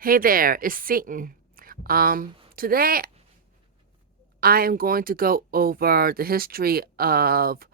Hey there, it's Satan. Today I am going to go over the history of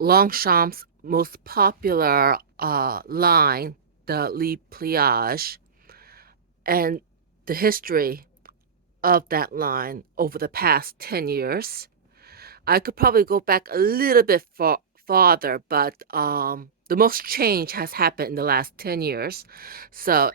Longchamp's most popular line, the Pliage, and the history of that line over the past 10 years. I could probably go back a little bit farther, but the most change has happened in the last 10 years. So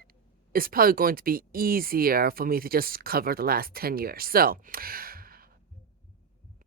it's probably going to be easier for me to just cover the last 10 years. So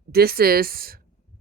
this is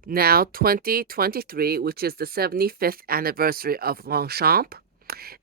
now 2023, which is the 75th anniversary of Longchamp.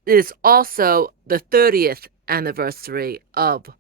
It is also the 30th anniversary of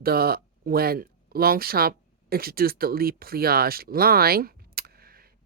the when Longchamp introduced the Le Pliage line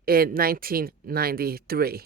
in 1993.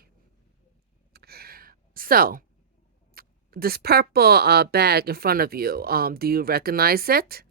So this purple bag in front of you, do you recognize it?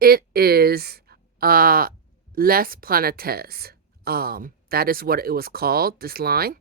It is Les Planetes. That is what it was called, this line.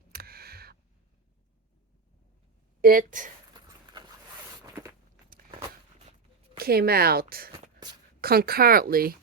It came out concurrently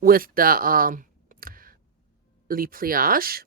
with the Le Pliage.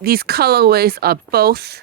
These colorways are both,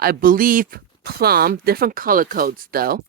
I believe, plum, different color codes though.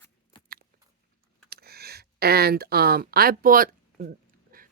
And I bought,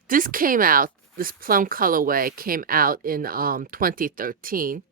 this plum colorway came out in 2013,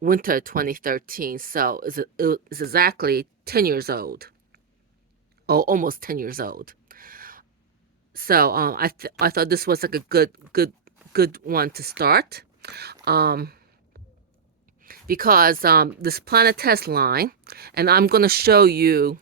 winter 2013. So it's exactly 10 years old, or almost 10 years old. So I thought this was like a good one to start. Because this Planet Test line, and I'm going to show you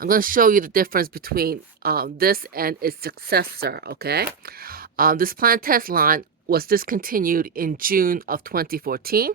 the difference between this and its successor, okay? This Planet Test line was discontinued in June of 2014.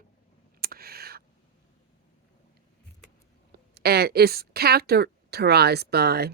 And it's characterized by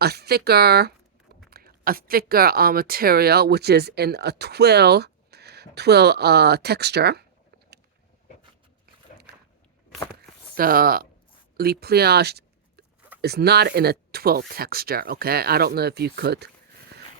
a thicker material, which is in a twill texture. The Le Pliage is not in a twill texture, okay? I don't know if you could,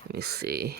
let me see.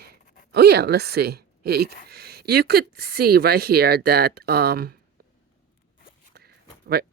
Oh yeah, let's see. You could see right here that, right,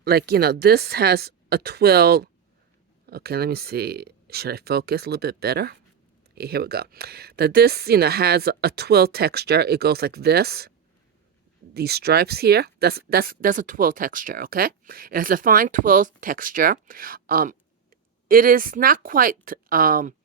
like, this has a twill. Okay, let me see. Should I focus a little bit better? Here we go. That this, has a twill texture. It goes like this. These stripes here, that's a twill texture, okay? It has a fine twill texture. It is not quite nylon.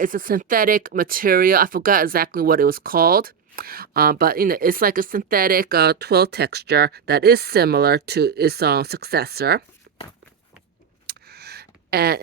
It's a synthetic material. I forgot exactly what it was called. But it's like a synthetic twill texture that is similar to its successor. And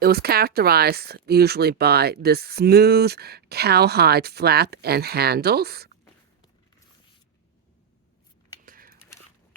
it was characterized usually by this smooth cowhide flap and handles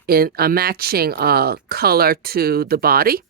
in a matching color to the body.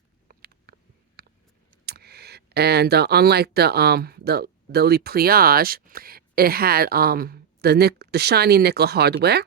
And unlike the Le Pliage, it had the shiny nickel hardware.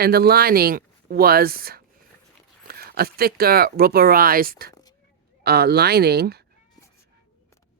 And the lining was a thicker rubberized lining,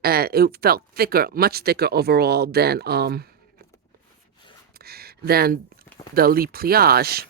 and it felt thicker, much thicker overall than the Le Pliage.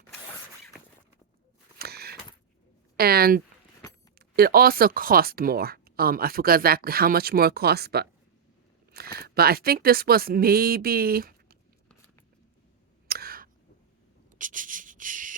And it also cost more. I forgot exactly how much more it cost, but I think this was maybe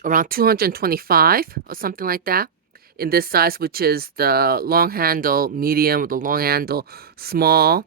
around 225 or something like that in this size, which is the long handle medium, the long handle small,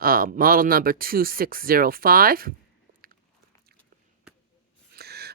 model number 2605.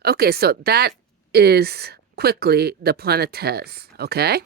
Okay, so that is quickly the Planetes, okay?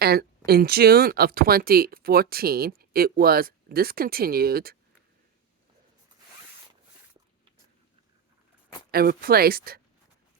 And in June of 2014, it was discontinued and replaced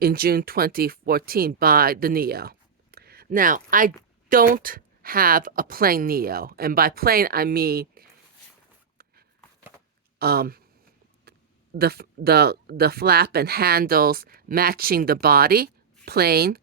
in June 2014 by the Neo. Now, I don't have a plain Neo, and by plain I mean um, the flap and handles matching the body, plain,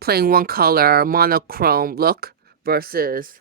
plain one color monochrome look versus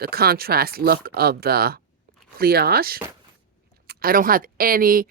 the contrast look of the pliage. I don't have any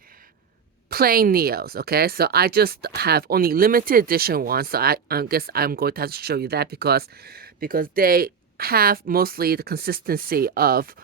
plain Neos, okay? So I just have only limited edition ones. So I guess I'm going to have to show you that because they have mostly the consistency of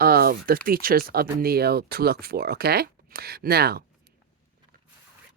the features of the Neo to look for, okay? Now,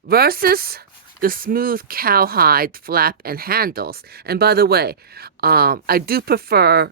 versus the smooth cowhide flap and handles. And by the way, I do prefer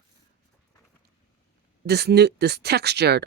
this textured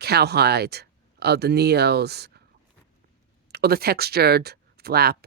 cowhide of the Neos, or the textured flap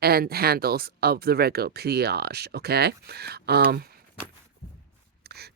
and handles of the regular pliage, okay?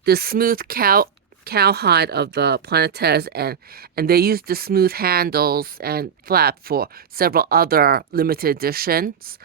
The smooth cowhide of the Planetes, and they use the smooth handles and flap for several other limited editions.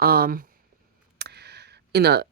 You know,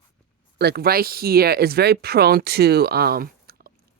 like right here is very prone to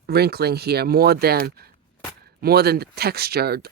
wrinkling here more than the textured.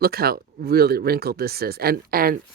Look how really wrinkled this is. And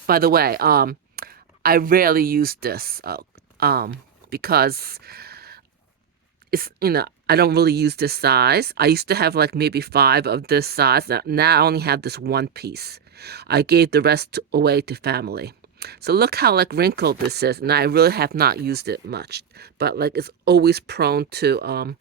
by the way, I rarely use this because it's, I don't really use this size. I used to have like maybe 5 of this size. Now I only have this one piece. I gave the rest away to family. So look how like wrinkled this is, and I really have not used it much. But like it's always prone to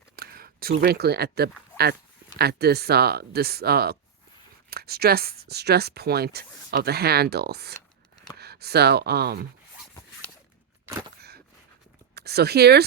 wrinkling at the at this stress point of the handles. So so here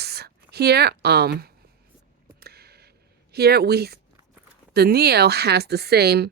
the Neo has the same.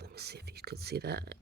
Let me see if you could see that.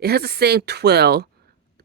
It has the same twill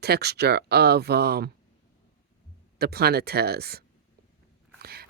texture of the Planetes,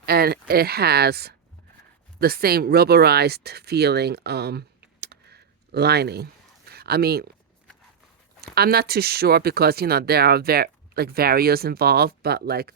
and it has the same rubberized feeling lining. I mean, I'm not too sure because there are varios involved, but like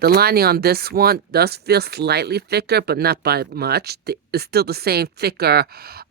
the lining on this one does feel slightly thicker, but not by much. It's still the same thicker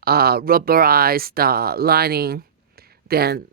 rubberized lining than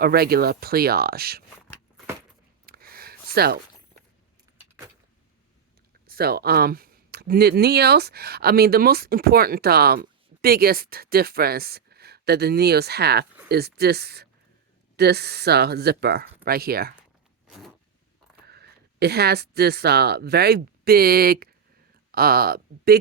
a regular pliage. So Neos, I mean, the most important biggest difference that the Neos have is this zipper right here. It has this very big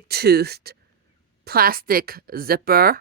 toothed plastic zipper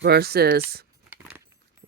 versus,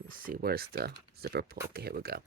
let's see, where's the zipper pull? Okay, here we go.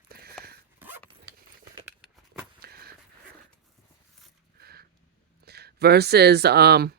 Versus the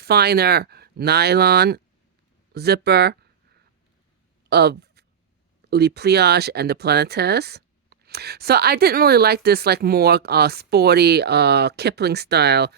finer nylon zipper of Le Pliage and the Planetes. So I didn't really like this like more sporty Kipling style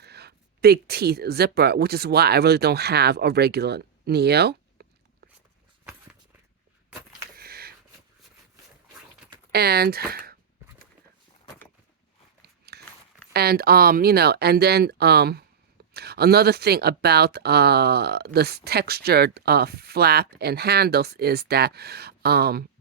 big teeth zipper, which is why I really don't have a regular Neo. And and then another thing about this textured flap and handles is that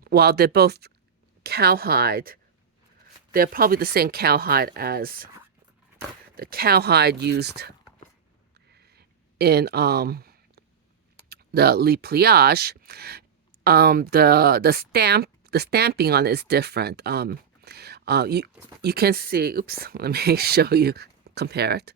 while they're both cowhide, they're probably the same cowhide as the cowhide used in the Le Pliage. The stamping on it is different. You can see. Oops, let me show you. Compare it.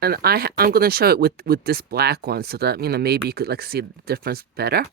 And I'm gonna show it with this black one so that maybe you could like see the difference better.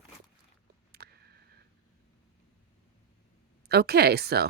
Okay, so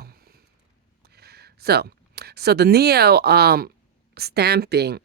the Neo stamping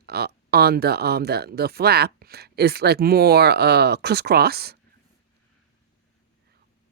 on the flap is like more crisscross,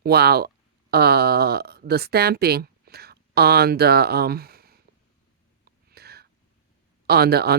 while the stamping on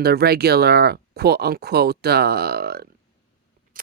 the regular quote unquote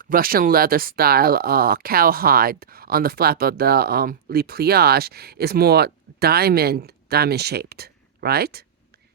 Russian leather style cowhide on the flap of the pliage is more diamond shaped, right?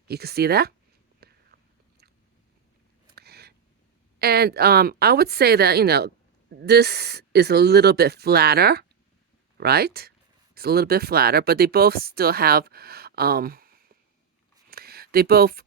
You can see that. And I would say that, this is a little bit flatter, right? It's a little bit flatter, but they both still have, they both,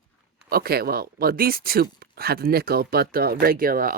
okay, well, these two have the nickel, but the regular,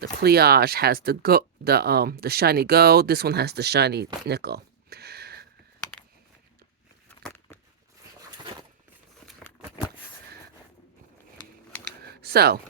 the pliage has the shiny gold. This one has the shiny nickel. So,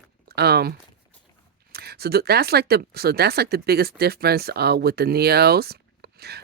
that's like the biggest difference with the Neos.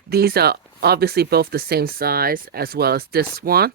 These are obviously both the same size as well as this one,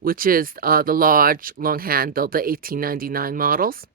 which is the large long handle, the 1899 models.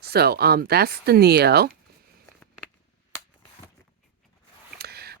So that's the Neo.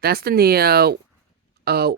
That's the Neo. Oh,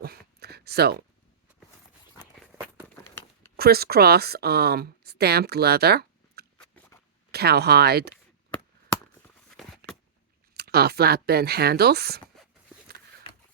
so crisscross stamped leather, cowhide, flat bend handles,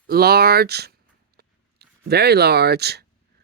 large, very large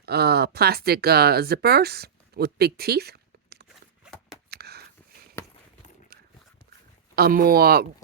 plastic zippers with big teeth, a more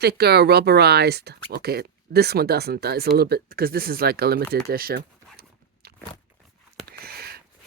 thicker rubberized, okay, this one doesn't, it's a little bit, because this is like a limited edition,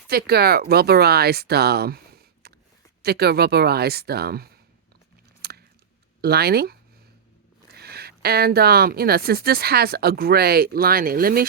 thicker rubberized lining. And since this has a gray lining, let me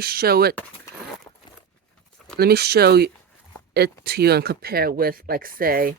show it. Let me show it to you and compare with, like, say,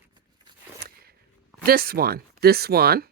this one. This one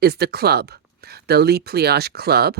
is the club, the Pliage club,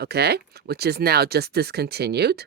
okay, which is now just discontinued.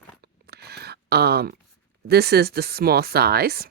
This is the small size,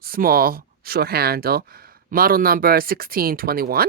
small short handle, model number 1621.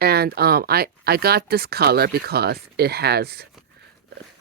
And I got this color because it has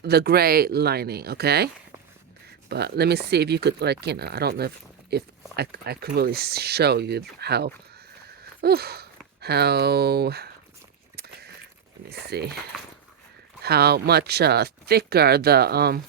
the gray lining, okay? But let me see if you could, like, I don't know if I could really show you how, let me see, how much thicker the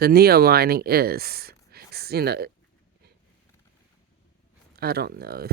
Neo lining is. I don't know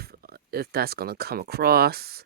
if that's gonna come across.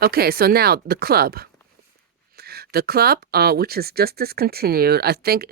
Okay, so now the club. The club, which is just discontinued, I think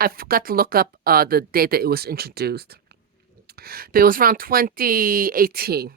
I forgot to look up the date that it was introduced, but it was around 2018.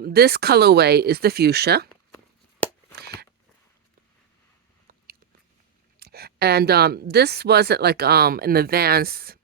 This colorway is the fuchsia. And this wasn't like an advance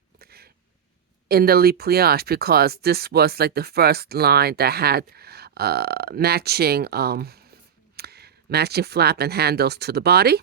in the pliage, because this was like the first line that had matching flap and handles to the body,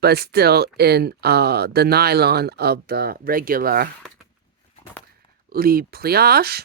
but still in the nylon of the regular pliage.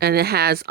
And it has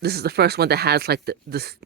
this is the first one that has like this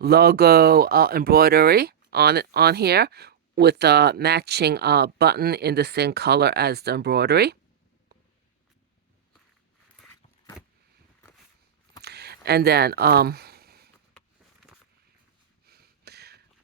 logo embroidery on here, with a matching button in the same color as the embroidery. And then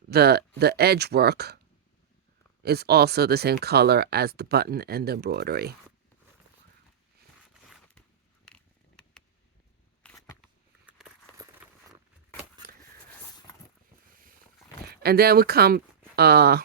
the edge work is also the same color as the button and the embroidery. And then we come to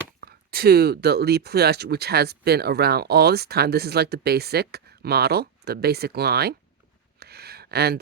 the pliage, which has been around all this time. This is like the basic model, the basic line. And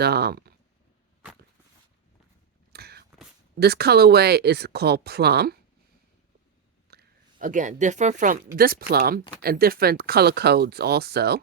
this colorway is called plum. Again, different from this plum and different color codes also.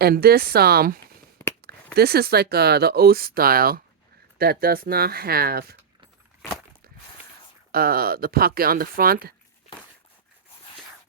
And this is like the old style that does not have the pocket on the front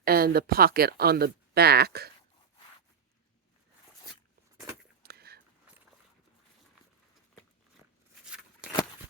and the pocket on the back.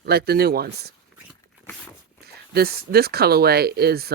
Like the new ones. This colorway is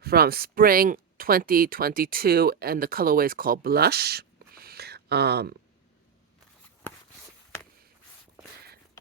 from spring 2022, and the colorway is called Blush.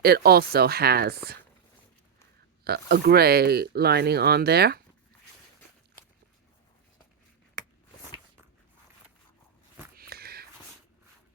It also has a gray lining on there.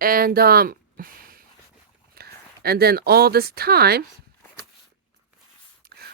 And then all this time,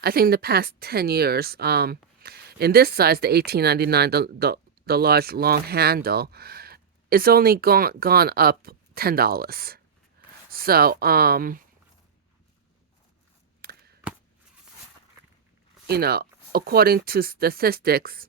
I think the past 10 years, in this size, the 1899, the large long handle, it's only gone up $10. So you know, according to statistics,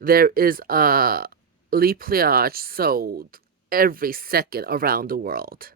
there is a Pliage sold every second around the world.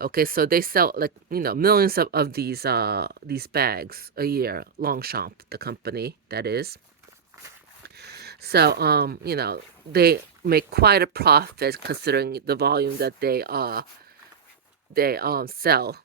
Okay, so they sell like, millions of these bags a year. Longchamp, the company that is. So they make quite a profit considering the volume that they sell.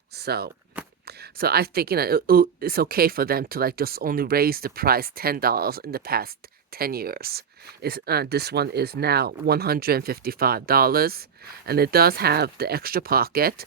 So I think it's okay for them to like just only raise the price $10 in the past 10 years. This one is now $155, and it does have the extra pocket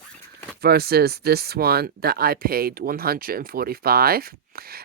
versus this one that I paid $145.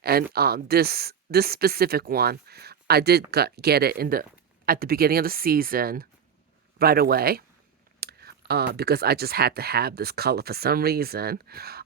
And this specific one, I did get it at the beginning of the season right away. Because I just had to have this color for some reason.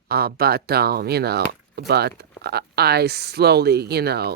But I slowly,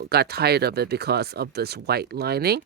got tired of it because of this white lining.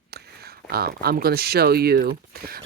I'm gonna show you,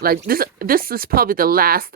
like this. This is probably the last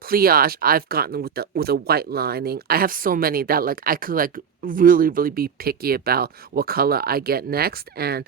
pliage I've gotten with a white lining. I have so many that like I could like really be picky about what color I get next, and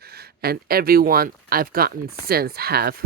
every one I've gotten since have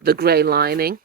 the gray lining,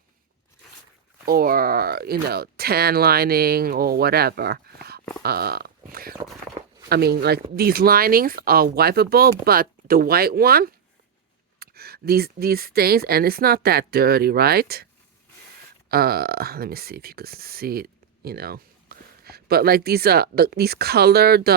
or tan lining, or whatever. I mean, like, these linings are wipeable, but the white one, these stains, and it's not that dirty, right? Let me see if you can see it, but like these colored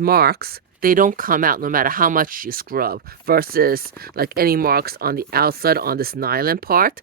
marks, they don't come out no matter how much you scrub, versus like any marks on the outside on this nylon part,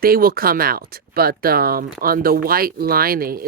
they will come out. But on the white lining,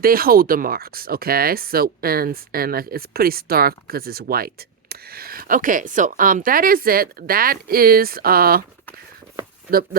they hold the marks, okay? So and like it's pretty stark because it's white. Okay, so that is it. That is the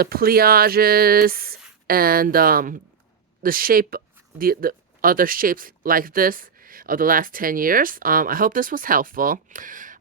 pliages, and the shape, the other shapes like this of the last 10 years. I hope this was helpful.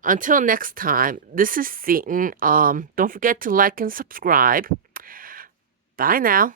Until next time, this is Seaton. Don't forget to like and subscribe. Bye now.